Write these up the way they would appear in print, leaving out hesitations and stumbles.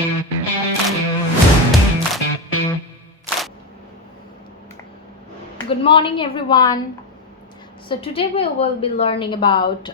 Good morning, everyone. So today we will be learning about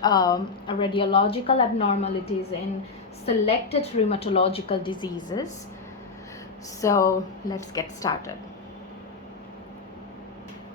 radiological abnormalities in selected rheumatological diseases. So let's get started.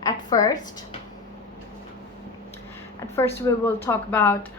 At first we will talk about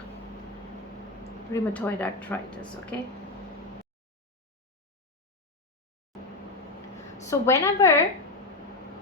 rheumatoid arthritis, okay? So whenever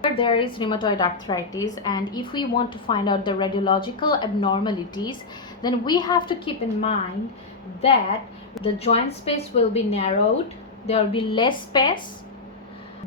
there is rheumatoid arthritis, and if we want to find out the radiological abnormalities, then we have to keep in mind that the joint space will be narrowed, there will be less space,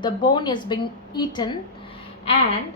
the bone is being eaten, and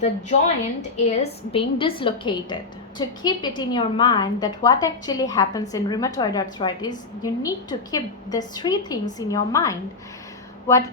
the joint is being dislocated. To keep it in your mind that what actually happens in rheumatoid arthritis, you need to keep these three things in your mind. What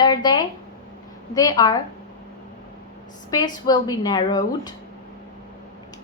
are they? They are: space will be narrowed.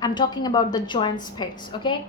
I'm talking about the joint space, okay?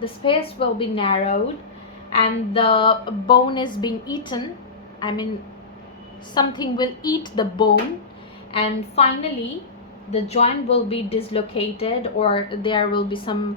The space will be narrowed and the bone is being eaten. I mean, something will eat the bone, and finally the joint will be dislocated, or there will be some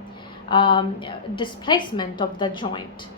displacement of the joint.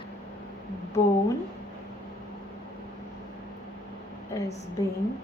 Bone is being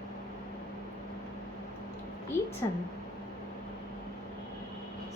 eaten.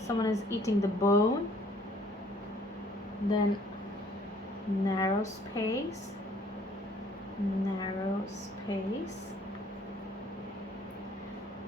Someone is eating the bone, then narrow space,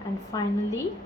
and finally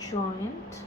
joint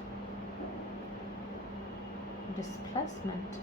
displacement.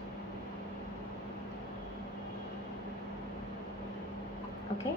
Okay,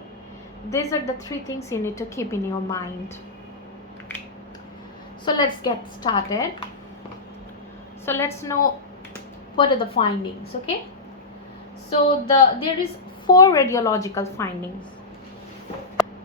these are the three things you need to keep in your mind. So let's get started. So let's know what are the findings, okay? So there is 4 radiological findings.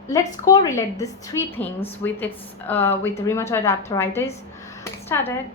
Let's correlate these 3 things with with rheumatoid arthritis. Started.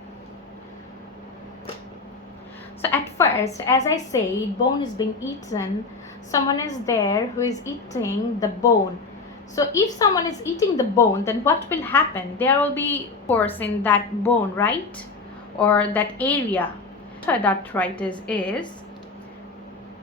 So at first, as I said, bone is being eaten. Someone is there who is eating the bone. So if someone is eating the bone, then what will happen? There will be pores in that bone, right? Or that area. Rheumatoid arthritis is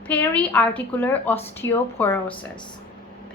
periarticular osteoporosis.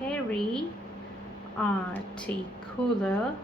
Periarticular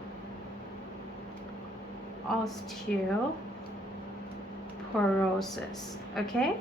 osteoporosis. Okay.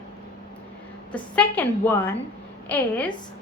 The second one is,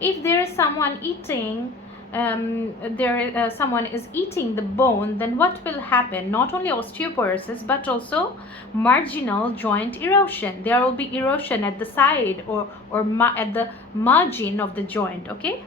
if there is someone eating someone is eating the bone, then what will happen? Not only osteoporosis but also marginal joint erosion. There will be erosion at the side or at the margin of the joint, okay?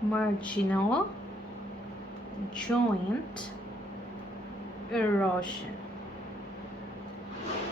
Marginal joint erosion.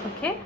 Okay,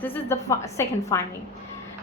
this is the second finding.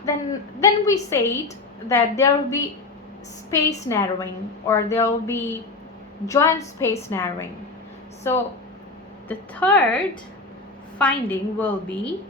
Then we said that there will be space narrowing, or there will be joint space narrowing. So the third finding will be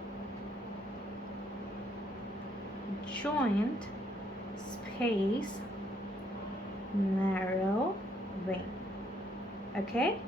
joint space narrowing. Okay,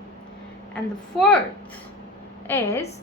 and the fourth is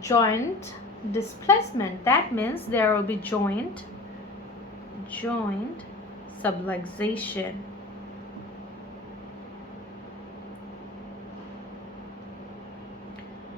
joint displacement. That means there will be joint subluxation.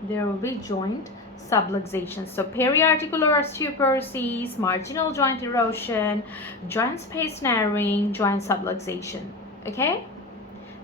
There will be joint subluxation. So periarticular osteoporosis, marginal joint erosion, joint space narrowing, joint subluxation. Okay,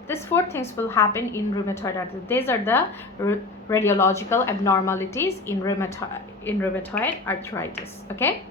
these 4 things will happen in rheumatoid arthritis. These are the radiological abnormalities in rheumatoid arthritis. Okay,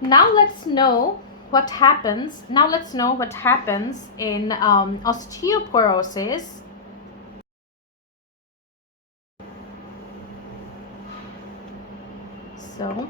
now let's know what happens. In osteoporosis. So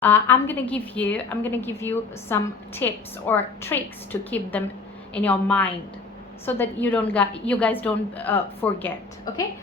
I'm gonna give you some tips or tricks to keep them in your mind. so that you guys don't forget. Okay,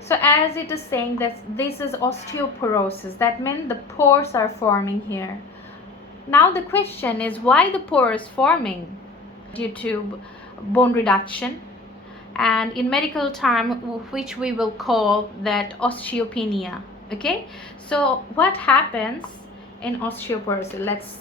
so as it is saying that this is osteoporosis, that means the pores are forming here. Now the question is, why the pore is forming? Due to bone reduction, and in medical term, which we will call that osteopenia. Okay, so what happens in osteoporosis? Let's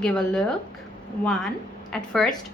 give a look. One, at first,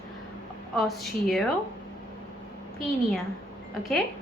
osteopenia. Okay,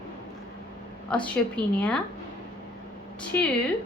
osteopenia. Two,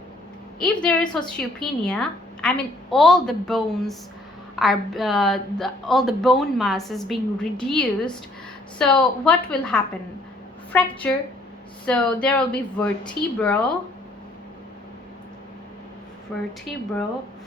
if there is osteopenia, I mean all the bones are all the bone mass is being reduced. So what will happen? Fracture. So there will be vertebral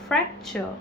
fracture.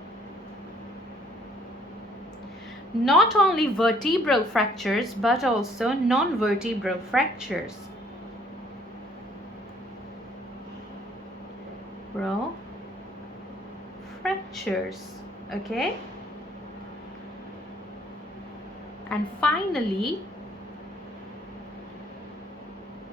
Not only vertebral fractures, but also non-vertebral fractures. Fractures. Okay, and finally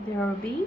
there will be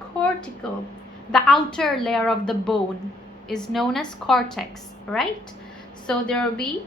cortical. The outer layer of the bone is known as cortex, right? So there will be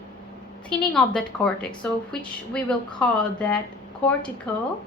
thinning of that cortex, so which we will call that cortical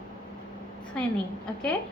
thinning. Okay,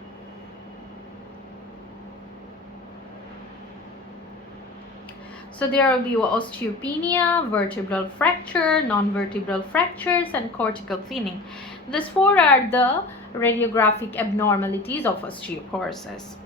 so there will be osteopenia, vertebral fracture, non-vertebral fractures, and cortical thinning. These four are the radiographic abnormalities of osteoporosis.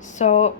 So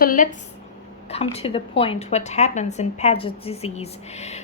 let's come to the point, what happens in Paget's disease.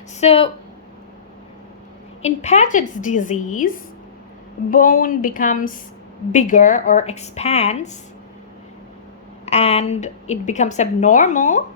So in Paget's disease, bone becomes bigger or expands, and it becomes abnormal,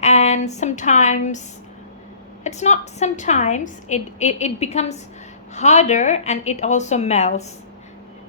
and sometimes it becomes harder, and it also melts,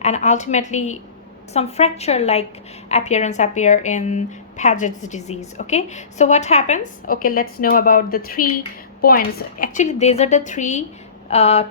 and ultimately some fracture like appearance appear in Paget's disease. Okay, so what happens? Okay, let's know about the 3 points. Actually, these are the three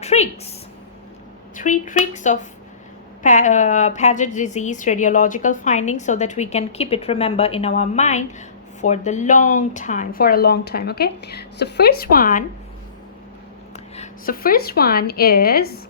tricks of Paget disease radiological findings, so that we can keep it, remember, in our mind for a long time. Okay, so first one is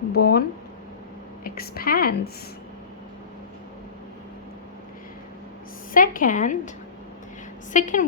bone expands. Second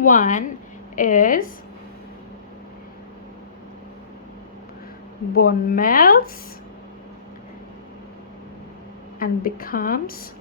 one is bone melts and becomes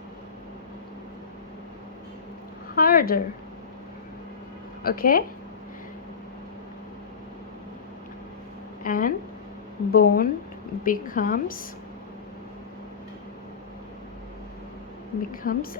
harder. Okay, and bone becomes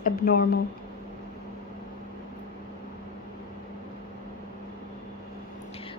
abnormal.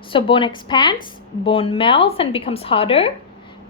So bone expands, bone melts and becomes harder,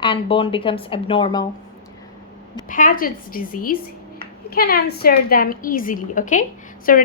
and bone becomes abnormal. Paget's disease, you can answer them easily. Okay, so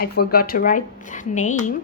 I forgot to write the name.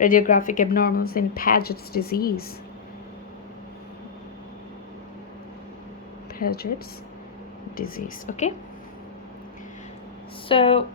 Radiographic abnormals in Paget's disease. Paget's disease. Okay, so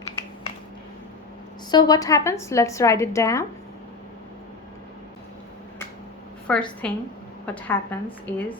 what happens? Let's write it down. First thing, what happens is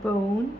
bone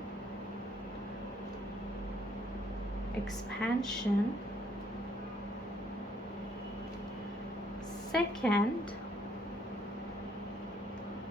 expansion. Second,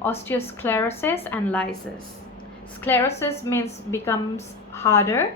osteosclerosis and lysis. Sclerosis means becomes harder,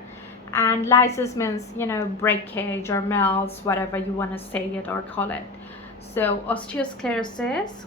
and lysis means, breakage or melts, whatever you want to say it or call it. So osteosclerosis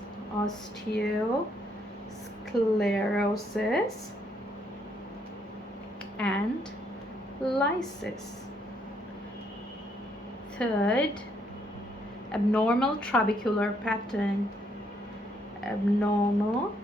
and lysis. Third, abnormal trabecular pattern. Abnormal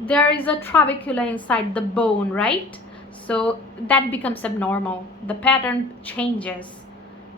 there is a trabecula inside the bone, right? So that becomes abnormal. The pattern changes.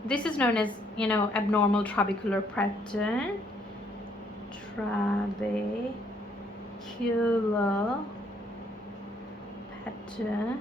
This is known as, abnormal trabecular pattern. Trabecular pattern.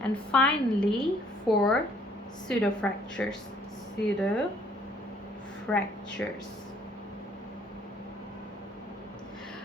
And finally, for pseudofractures.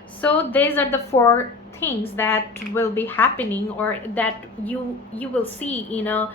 So these are the 4 things that will be happening, or that you will see in a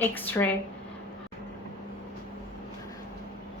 X-ray.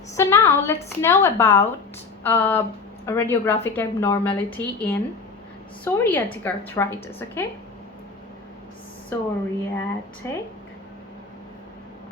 So now let's know about a radiographic abnormality in psoriatic arthritis. Okay, psoriatic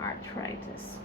arthritis.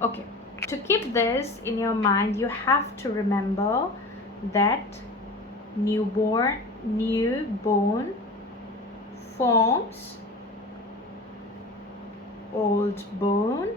Okay, to keep this in your mind, you have to remember that new bone forms old bone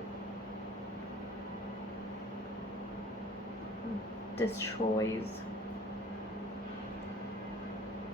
destroys.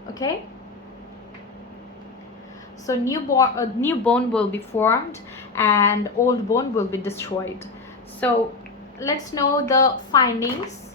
Okay, so new bone will be formed and old bone will be destroyed. So let's know the findings.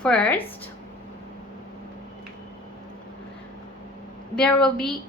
First, there will be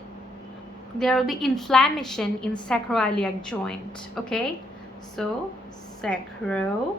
inflammation in sacroiliac joint. Okay, so sacroiliac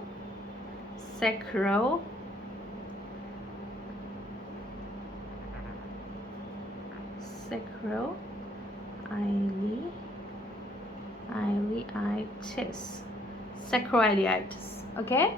sacroiliitis. Okay,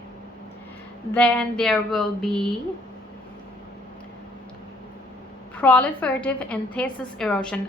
then there will be proliferative enthesis erosion.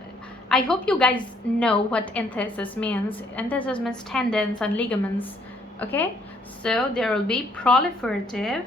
I hope you guys know what enthesis means. Enthesis means tendons and ligaments. Okay, so there will be proliferative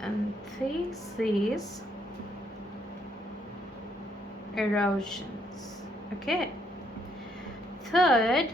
enthesis erosions. Okay, third,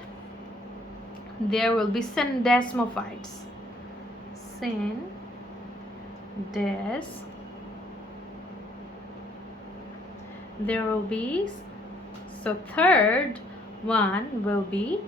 there will be syndesmophytes. There will be, so third one will be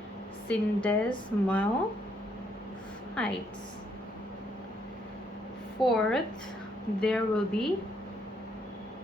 syndesmophytes. Fourth, there will be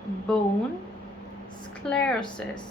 bone sclerosis.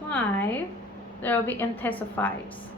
5, there will be enthesophytes.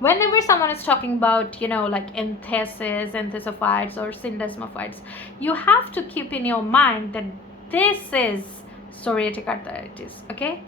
Whenever someone is talking about, like enthesophytes or syndesmophytes, you have to keep in your mind that this is psoriatic arthritis. Okay,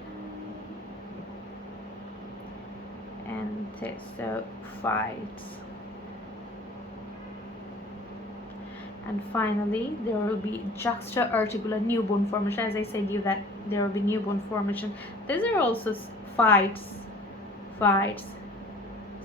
enthesophytes. And finally, there will be juxtaarticular new bone formation. As I said you that there will be new bone formation. These are also fights.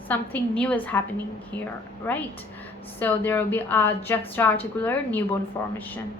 Something new is happening here, right? So there will be a juxtaarticular new bone formation.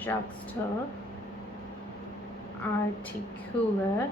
Juxtaarticular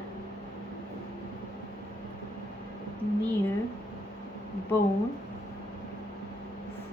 new bone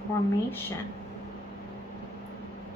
formation.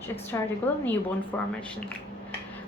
Juxtaarticular new bone formation.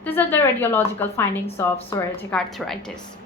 These are the radiological findings of psoriatic arthritis.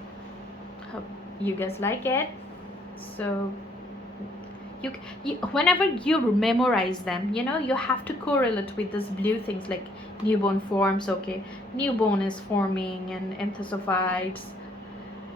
Hope you guys like it. So you whenever you memorize them, you have to correlate with these blue things like new bone forms. Okay, new bone is forming and enthesophytes.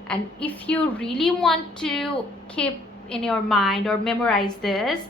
And if you really want to keep in your mind or memorize this,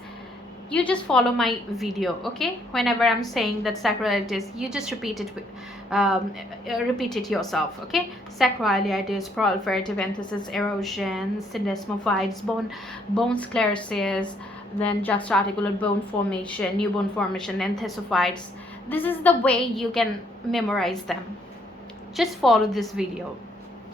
you just follow my video. Okay, whenever I'm saying that sacroiliitis, you just repeat it yourself. Okay, sacroiliitis, proliferative enthesis erosion, syndesmophytes, bone sclerosis, then juxtaarticular bone formation, new bone formation, enthesophytes. This is the way you can memorize them. Just follow this video.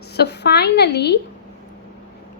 So finally,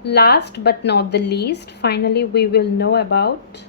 last but not the least, finally we will know about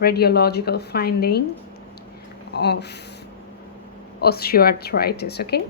radiological finding of osteoarthritis. Okay,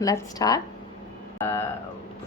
let's start.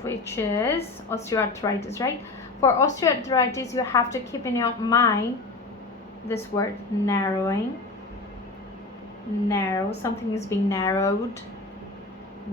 Which is osteoarthritis, right? For osteoarthritis, you have to keep in your mind this word narrowing. Narrow, something is being narrowed.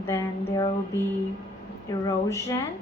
Then there will be erosion.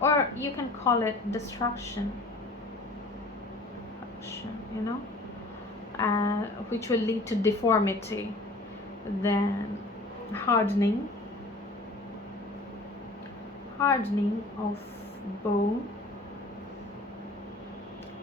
Or you can call it destruction, you know, which will lead to deformity. Then hardening of bone,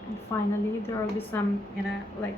and finally there will be some, like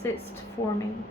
cyst forming.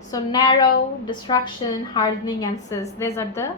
So narrow, destruction, hardening, and cyst, these are the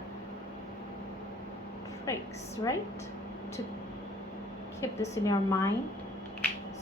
tricks, right, to keep this in your mind.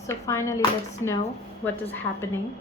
So finally, let's know what is happening.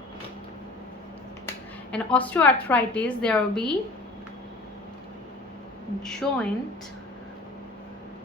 In osteoarthritis, there will be joint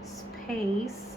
space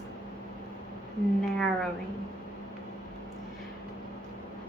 narrowing.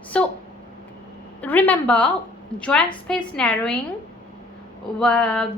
So remember, joint space narrowing,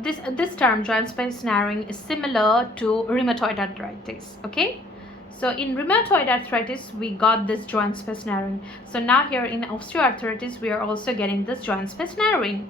this term joint space narrowing is similar to rheumatoid arthritis. Okay, so in rheumatoid arthritis we got this joint space narrowing. So now here in osteoarthritis we are also getting this joint space narrowing.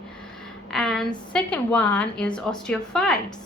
And second one is osteophytes.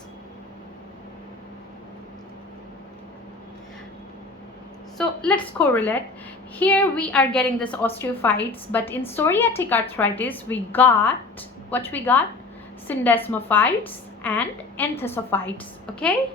So let's correlate. Here we are getting this osteophytes, but in psoriatic arthritis we got what we got? Syndesmophytes and enthesophytes. Okay.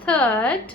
Third,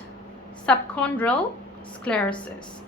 subchondral sclerosis.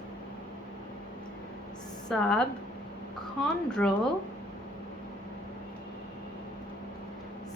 Subchondral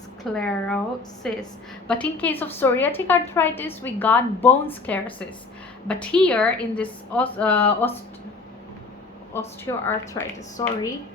sclerosis. But in case of psoriatic arthritis, we got bone sclerosis. But here in this osteoarthritis, sorry,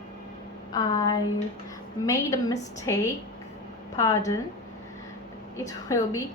I made a mistake, pardon, it will be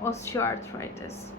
osteoarthritis.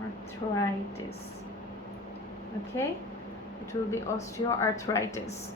Osteoarthritis. Okay, it will be osteoarthritis.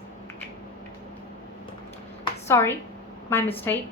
Sorry, my mistake.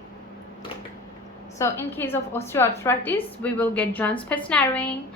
So in case of osteoarthritis, we will get joint space narrowing,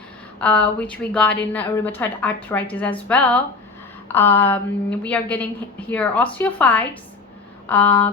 which we got in rheumatoid arthritis as well. We are getting here osteophytes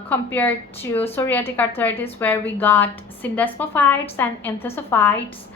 compared to psoriatic arthritis, where we got syndesmophytes and enthesophytes.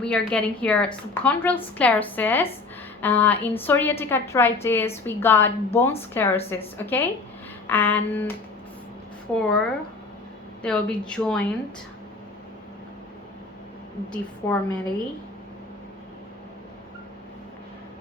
We are getting here subchondral sclerosis. In psoriatic arthritis, we got bone sclerosis. Okay, and for there will be joint deformity,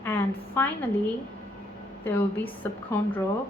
and finally there will be subchondral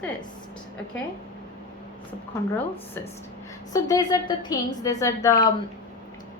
cyst. Okay, subchondral cyst. So these are the things, these are the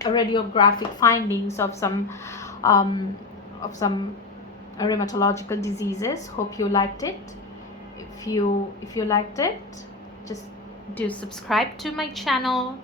radiographic findings of some rheumatological diseases. Hope you liked it. If you liked it, just do subscribe to my channel,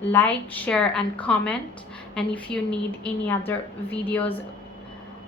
like, share, and comment. And if you need any other videos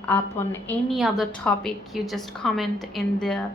up on any other topic, you just comment in the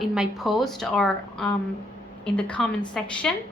in my post or in the comment section.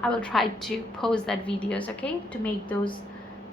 I will try to post that videos, okay, to make those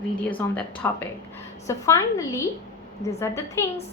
videos on that topic. So finally, these are the things.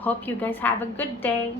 Hope you guys have a good day.